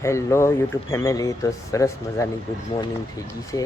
Hello YouTube family, તો સરસ મજાની ગુડ મોર્નિંગ થઈ ગઈ છે.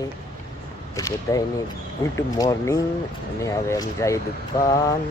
તો બધાને ગુડ મોર્નિંગ. અને હવે અમે જઈએ દુકાન.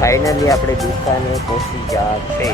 ફાઇનલી આપણે દુકાને પહોંચી ગયા છે.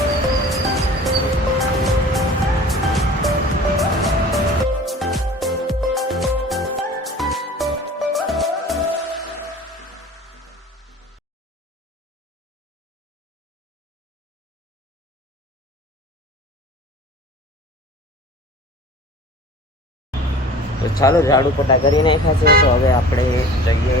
તો ચાલો ઝાડુ પોતા કરી નાખ્યા છે. તો હવે આપણે જઈએ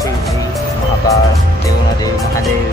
શિવજી, મહાકાળ, દેવના દેવ મહાદેવ,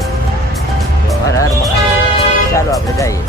હર હર મહાદેવ. ચાલો આપણે જઈએ.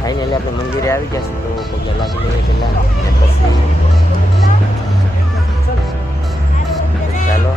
ફાઇનલી આપણે મંદિરે આવી ગયા છે. તો પગે લાગી લઈએ પહેલાં, પછી ચાલો.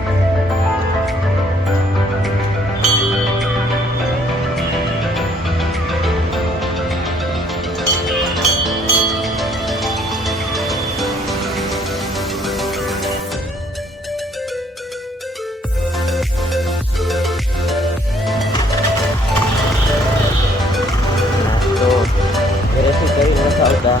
આવતા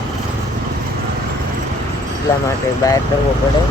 એટલા માટે બહાર કરવો પડે.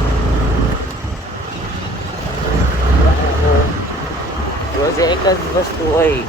રોજે એક જ વસ્તુ હોય,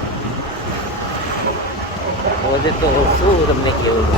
રોજે તો શું તમને કેવું.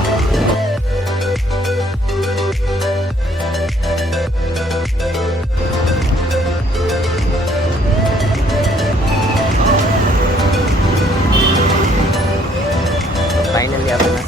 ફાઇનલી આપણે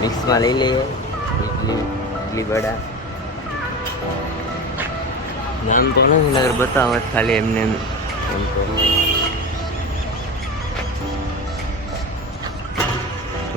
મિક્સમાં લઈ લઈએ ઇડલી વડા. નામ તો નથી, નગર બતાવત ખાલી એમને એમ તો.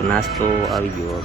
નાસ્તો આવી ગયો.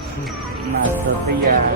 નાસ્તો તૈયાર.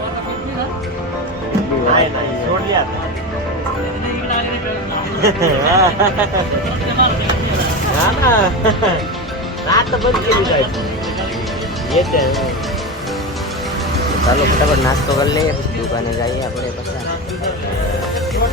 ચાલો ફટાફટ નાસ્તો કરી લઈએ, પછી દુકાને જઈએ આપણે. પછી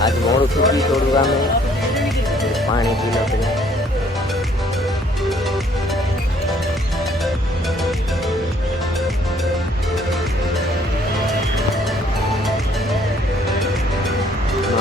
આજ મોડું થયું થોડું, અમે પાણી પી લો પેલા.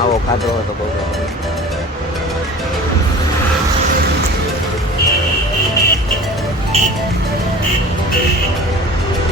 આવો ખાધો હતો બહુ.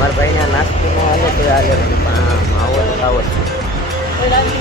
મારા ભાઈને નાસ્તો ન આવે તો આજે આવો તો ખાવો જ છે.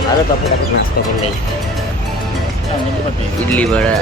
હાલો તો ફટાફટ નાસ્તો કરી લઈએ. ઇડલી વડા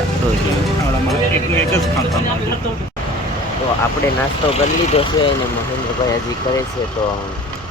તો આપણે નાસ્તો કરી લીધો છે અને મહેન્દ્રભાઈ હજી કરે છે. તો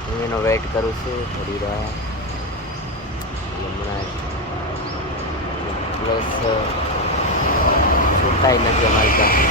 હું એનો વેઇટ કરું છું થોડી રાહ. હમણાં પ્લસ છૂટાઈ નથી અમારી પાસે.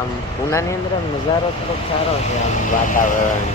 આમ પૂનાની અંદર આમ નજારો થોડોક સારો છે. આમ વાતાવરણ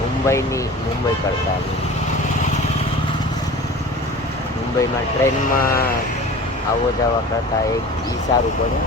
મુંબઈ કરતાં મુંબઈમાં ટ્રેનમાં આવો જવા કરતાં એ સારું પડે.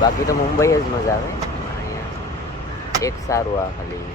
બાકી તો મુંબઈ જ મજા આવે. અહીંયા એક સારું આ ખાલી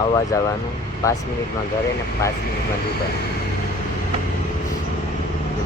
આવવા જવાનું, 5 મિનિટમાં ઘરે ને 5 મિનિટમાં દુકાન.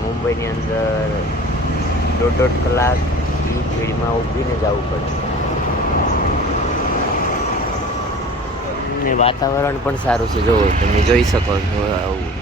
મુંબઈની અંદર દોઢ કલાક ભીડમાં ઊભીને જવું પડે. ને વાતાવરણ પણ સારું છે. જો તમે જોઈ શકો છો આવું.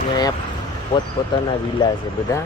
અહીંયા પોતપોતાના વિલા છે બધા.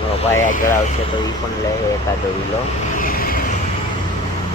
મારો ભાઈ આગળ આવશે તો એ પણ લે એકાદો વિલો.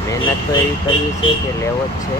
મહેનત તો એવી કરવી છે કે લેવો જ છે.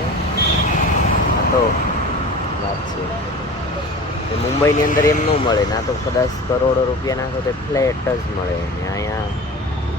આ તો વાત છે કે મુંબઈની અંદર એમ ન મળે. ના તો કદાચ કરોડો રૂપિયા નાખો તો ફ્લેટ જ મળે. ને અહીંયા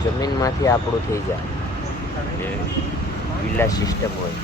જમીનમાંથી આપણું થઈ જાય, વિલા સિસ્ટમ હોય.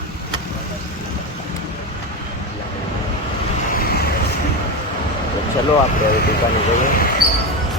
તો ચલો આપણે હવે દુકાને જઈએ.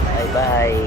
Bye bye.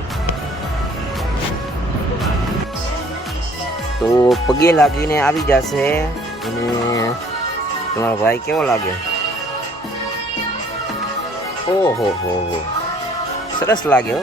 તો પગે લાગીને આવી જશે. અને તમારો ભાઈ કેવો લાગે? ઓહો હો હો, સરસ લાગ્યો.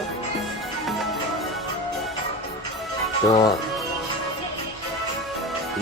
તો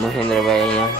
મહેન્દ્રભાઈ અહીંયા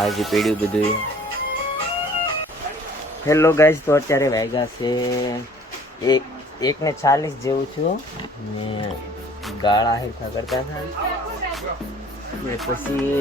આજે પીડ્યું બધું. હેલો ગાઈઝ, તો અત્યારે વાગ્યા છે 1:40 જેવું છું. ને ગાળા હેઠા કરતા હતા. ને પછી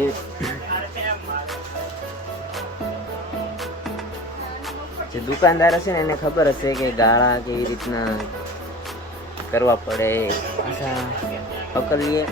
જે દુકાનદાર હશે ને એને ખબર હશે કે ગાળા કેવી રીતના કરવા પડે. પાછા અકલીએ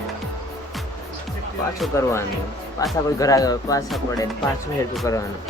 પાછું કરવાનું, પાછા કોઈ ઘરા પાછા પડે પાછું હેઠું કરવાનું.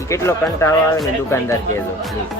એ કેટલો કંટાળો આવે ને દુકાનદાર કહેજો પ્લીઝ.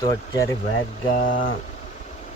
તો અત્યારે વાગ્યા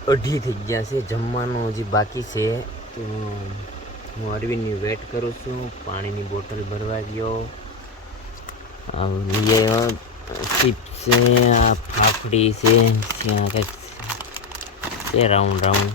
2:30 થઈ ગયા છે. જમવાનું હજી બાકી છે. તો હું અરવિંદની વેટ કરું છું. પાણીની બોટલ ભરવા ગયો. ચિપ્સ છે, આ ફાફડી છે, ત્યાં કંઈક છે રાઉન્ડ રાઉન્ડ.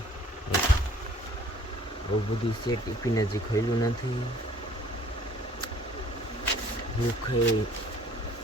બહુ બધું છે. ટિફિન હજી ખોલ્યું નથી. ભૂખે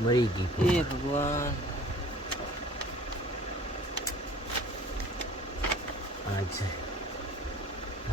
મરી ગઈ. હે ભગવાન.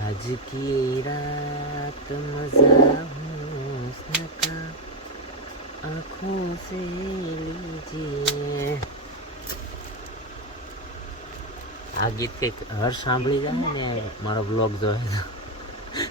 आज की रात मजा हुस्न का आँखों से लीजिए. આ ગીત કંઈક હર સાંભળી જાય ને મારો બ્લોગ જોવે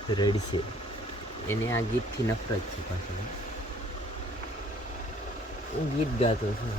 તો રેડી છે. એને આ ગીતથી નફરત છે. પાછું હું ગીત ગાતો છું.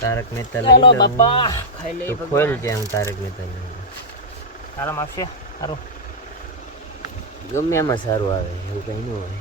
તારક મહેતા લઈ લો બાપા. ખાઈ લે તો ખોલ કે હું તારક મહેતા લઈ લઉં. સારામાં આવશે સારું. ગમે એમાં સારું આવે એવું કંઈ ન હોય.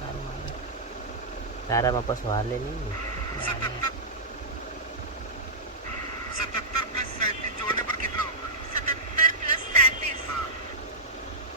સારું આવે તારામાં પાછું હાલે નહીં.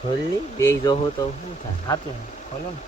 ખોલી બે જોહો તો શું થાય? હા તો ખોલો ને.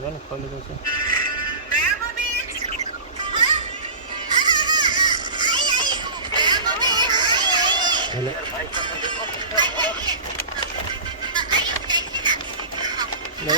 જો ને ખોલી તો છે.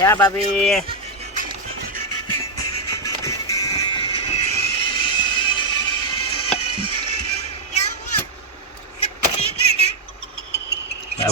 યા ભાભી.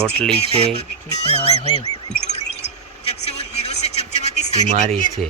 રોટલી છે, મારી છે.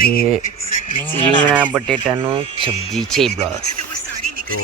રીંગણા બટેટાનું સબ્જી છે બસ. તો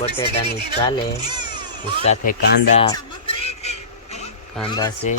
બટેટાની ચાલે. સાથે કાંદા છે.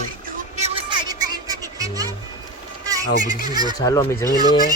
આવું બધું છે. ચાલો અમે જમી લઈએ.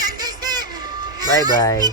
Bye bye.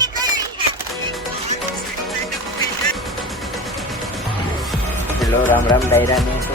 Hello Ram Ram ડાયરાને. તો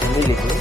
જમી લીધું.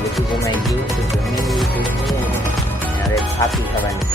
બધું જમાઈ ગયું. તો જમી લીધું છે. હવે થાકી થવાની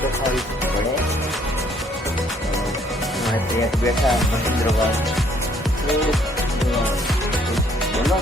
તો ખાવી પડે. એક બેઠા મહેન્દ્રભાઈ બોલો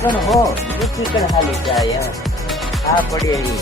પણ હો દુઃખી હાલી જાય. આ પડેલી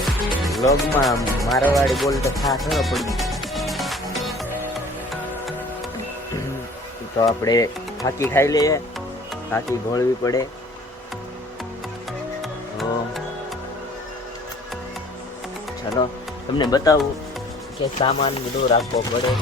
લોગમાં મારવાડી બોલતો થા થયો પડી. તો આપણે ફાકી ખાઈ લઈએ, ફાકી ઘોળવી પડે. તો ચાલો તમને બતાવું કે સામાન બધો રાખવો પડે.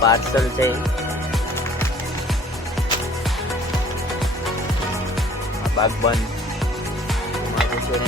પાર્સલ છે, બાગબાન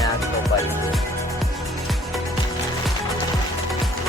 આ સોપારી છે.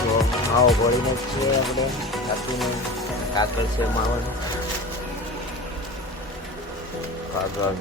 તો માવો ભળીને જ છે આપણે રાખીને. કાકર છે માવાનો કાગળ.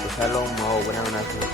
તો ચાલો માવો બનાવી નાખીએ.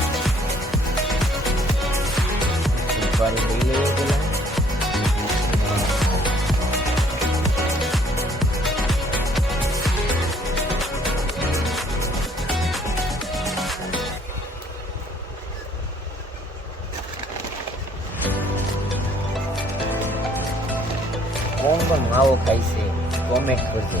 કોણ પણ માવો ખાય છે કોમેન્ટ કરજો.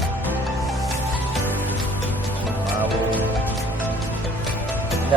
માવો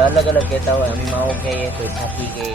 અલગ અલગ કહેતા હોય. અમે માવો કહીએ તો છાતી કે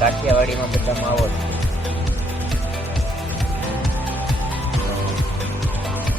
કાઠિયાવાડીમાં બધા માવો છે.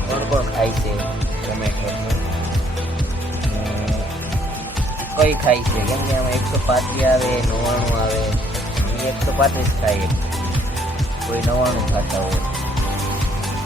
કોણ કોણ ખાય છે કોમેન્ટ કરજો. કઈ ખાય છે કેમ કે આમાં 135 આવે, 99 આવે. 135 ખાય, કોઈ 99 ખાતા હોય.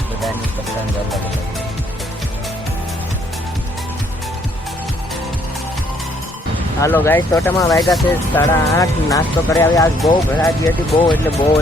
બધાની પસંદ અલગ અલગ. હાલો ગાઈસ, ટોટામાં વાગ્યા છે 8:30. નાસ્તો કરી આવી. આજ બહુ ઘરાજી હતી, બહુ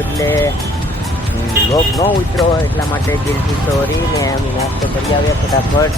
એટલે લોક ન ઉતરો એટલા માટે દિલથી સોરી. ને અમે નાસ્તો કરી આવ્યા ફટાફટ.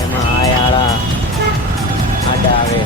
એમાં આડા આવે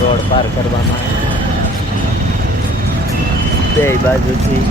રોડ પાર કરવામાં બે બાજુથી.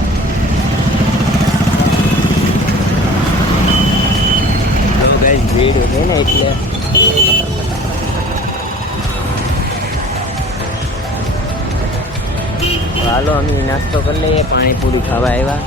તો ગાઈસ ભીડ છે ને એટલે હાલો અમે નાસ્તો કરી લઈએ. પાણીપુરી ખાવા આવ્યા.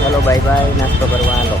ચાલો બાય બાય, નાસ્તો કરવા હાલો.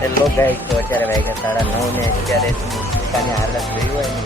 હેલો ગાઈસ, તો અત્યારે વાગ્યા 9:30 ને અત્યારે પોતાની હાલત જોઈ હોય ને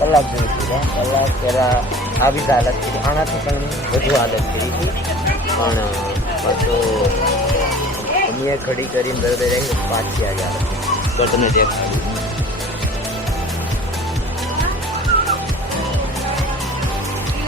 કલાક જોઈ હતી. કલાક પહેલાં આવી જ હાલત કરી, આનાથી પણ વધુ હાલત કરી હતી. પણ પાછું અમે ખડી કરીને દરદે રહી પાછી આવી હાલત. તો તમે દેખાડ્યું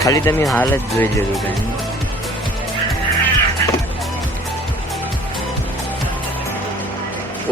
ખાલી તમે હાલત જોઈ લીધું કાંઈ.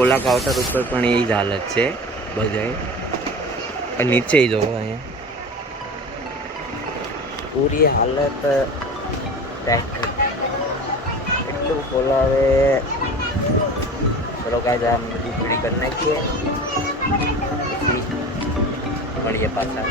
ઓલા કાઉન્ટર ઉપર પણ એ જ હાલત છે બધાય. નીચે જો અહીંયા પૂરી હાલત એટલું બોલાવે. ચલો કાંઈ આમ બધી પૂરી કરી નાખીએ, મળીએ પાછા.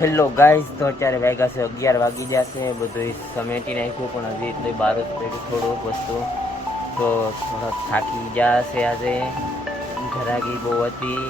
હેલો ગાઈઝ, તો અત્યારે વાગ્યા છે 11 વાગી જશે. બધું સમેટી નાખ્યું પણ હજી એટલી બહાર જ પડ્યું થોડુંક વસ્તુ. તો થોડા થાકી ગયા છે આજે. ઘરાગી બહુ હતી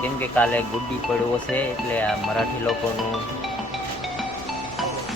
કેમ કે કાલે ગુડી પડવો છે એટલે આ મરાઠી લોકોનું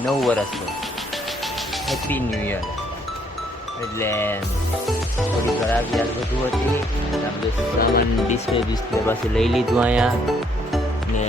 નવું વર્ષ છે. Happy new year. એટલે થોડી ઘરાગી આજ બધું હતી. આપણે સામાન ડિસ્પ્લે પાસે લઈ લીધું અહીંયા ને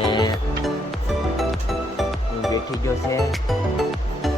બેઠી ગયો છે.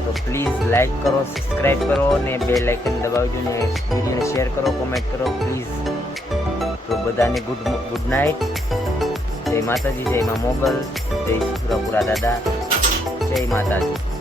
તો પ્લીઝ લાઈક કરો, સબસ્ક્રાઈબ કરો ને બેલ આઇકન દબાવજો ને વિડીયોને શેર કરો, કોમેન્ટ કરો પ્લીઝ. તો બધાને ગુડ નાઇટ. જય માતાજી, જય મા મોગલ, જય સુરાપુરા દાદા, જય માતાજી.